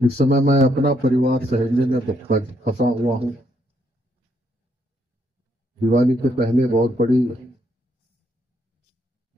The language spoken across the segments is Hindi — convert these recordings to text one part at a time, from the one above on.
इस समय मैं अपना परिवार सहेजने में फंसा हुआ हूँ। दिवाली के पहले बहुत बड़ी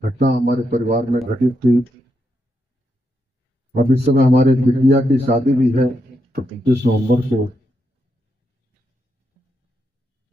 घटना हमारे परिवार में घटित थी। अब इस समय हमारे बिटिया की शादी भी है 25 नवंबर को।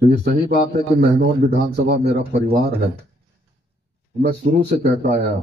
तो ये सही बात है कि महनौर विधानसभा मेरा परिवार है, मैं शुरू से कहता आया,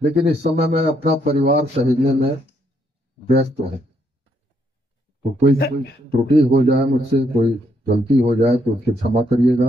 लेकिन इस समय मैं अपना परिवार सहेजने में व्यस्त हूँ। तो कोई त्रुटि हो जाए मुझसे, कोई गलती हो जाए तो उसकी क्षमा करिएगा।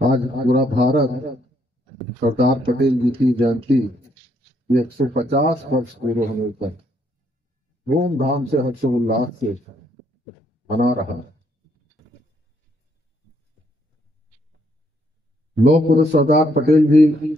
आज पूरा भारत सरदार पटेल जी की जयंती, ये 150 वर्ष पूरे होने पर धूमधाम से हर्षोल्लास से मना रहा है। लौह पुरुष सरदार पटेल जी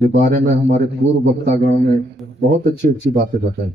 के बारे में हमारे पूर्व वक्तागण ने बहुत अच्छी अच्छी बातें बताई।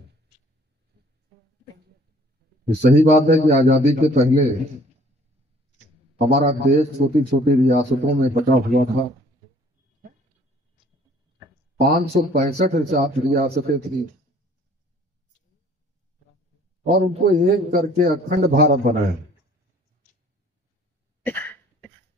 ये सही बात है कि आजादी के पहले हमारा देश छोटी छोटी रियासतों में बटा हुआ था। 565 रियासतें थी और उनको एक करके अखंड भारत बनाया।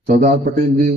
सरदार पटेल जी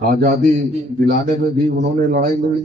आजादी दिलाने में भी उन्होंने लड़ाई लड़ी।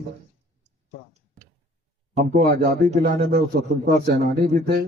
हमको आजादी दिलाने में वो स्वतंत्रता सेनानी भी थे।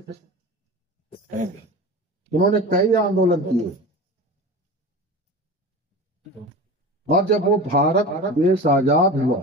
उन्होंने कई आंदोलन किए और जब वो भारत देश आजाद हुआ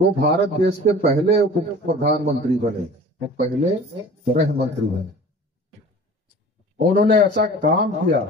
तो भारत देश के पहले उप प्रधानमंत्री बने, वो पहले गृह मंत्री बने। उन्होंने ऐसा काम किया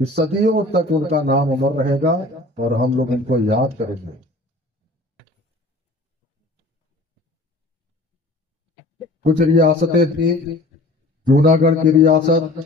कि सदियों तक उनका नाम अमर रहेगा और हम लोग उनको याद करेंगे। कुछ रियासतें थी, जूनागढ़ की रियासत,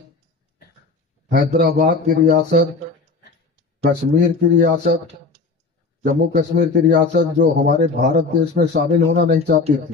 हैदराबाद की रियासत, कश्मीर की रियासत, जम्मू कश्मीर की रियासत, जो हमारे भारत देश में शामिल होना नहीं चाहती थी,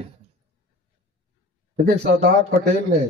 लेकिन सरदार पटेल ने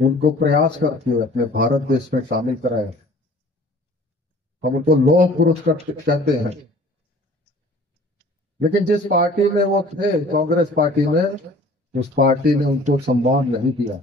उनको प्रयास करके अपने भारत देश में शामिल कराया। हम उनको लौह पुरुष कहते हैं। लेकिन जिस पार्टी में वो थे, कांग्रेस पार्टी में, उस पार्टी ने उनको सम्मान नहीं दिया।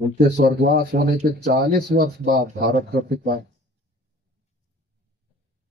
उनके स्वर्गवास होने के 40 वर्ष बाद भारत रत्न का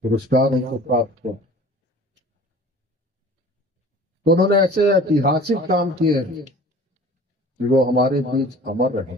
पुरस्कार उनको प्राप्त हुआ। तो उन्होंने ऐसे ऐतिहासिक काम किए कि वो हमारे बीच अमर रहे।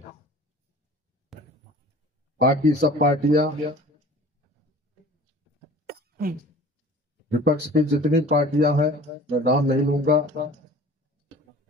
बाकी सब पार्टियां, विपक्ष की जितनी पार्टियां हैं, मैं नाम नहीं लूंगा,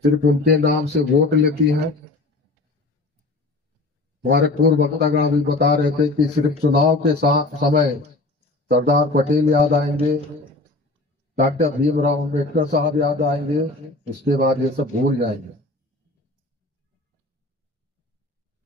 सिर्फ उनके नाम से वोट लेती हैं। हमारे पूर्व वक्तागण भी बता रहे थे कि सिर्फ चुनाव के समय सरदार पटेल याद आएंगे, डॉक्टर भीमराव अम्बेडकर साहब याद आएंगे, उसके बाद ये सब भूल जाएंगे।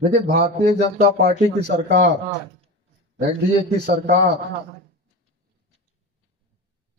लेकिन भारतीय जनता पार्टी की सरकार, एनडीए की सरकार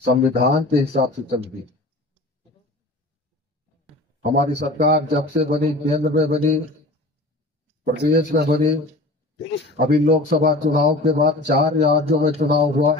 संविधान के हिसाब से चलती। हमारी सरकार जब से बनी, केंद्र में बनी, प्रदेश में बनी, अभी लोकसभा चुनाव के बाद 4 राज्यों में चुनाव हुआ,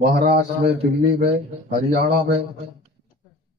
महाराष्ट्र में, दिल्ली में, हरियाणा में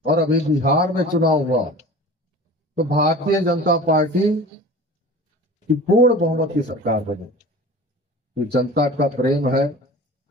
और अभी बिहार में चुनाव हुआ। तो भारतीय जनता पार्टी की पूर्ण बहुमत की सरकार बनी। तो जनता का प्रेम है,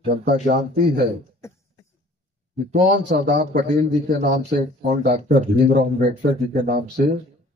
जनता जानती है कि कौन सरदार पटेल जी के नाम से, कौन डॉक्टर भीमराव अम्बेडकर जी के नाम से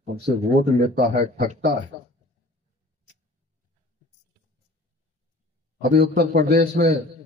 उनसे वोट लेता है, ठगता है। अभी उत्तर प्रदेश में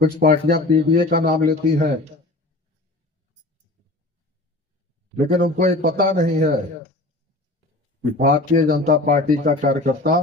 कुछ पार्टियां पीडीए का नाम लेती हैं, लेकिन उनको ये पता नहीं है कि भारतीय जनता पार्टी का कार्यकर्ता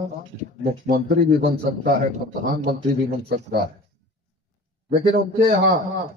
मुख्यमंत्री भी बन सकता है, प्रधानमंत्री भी बन सकता है। लेकिन उनके यहाँ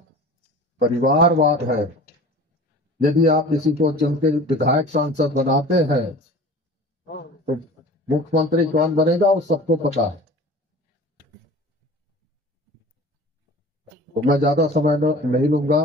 परिवारवाद है। यदि आप किसी को चुन के विधायक सांसद बनाते हैं तो मुख्यमंत्री कौन बनेगा वो सबको पता है। तो मैं ज्यादा समय नहीं लूंगा,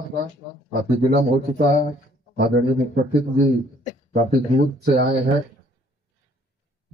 काफी विलम्ब हो चुका है। आदरणीय मुख्यमंत्री जी काफी दूर से आए हैं।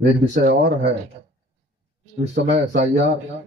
एक विषय और है, इस समय SIR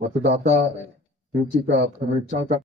मतदाता सूची का पुनरीक्षण का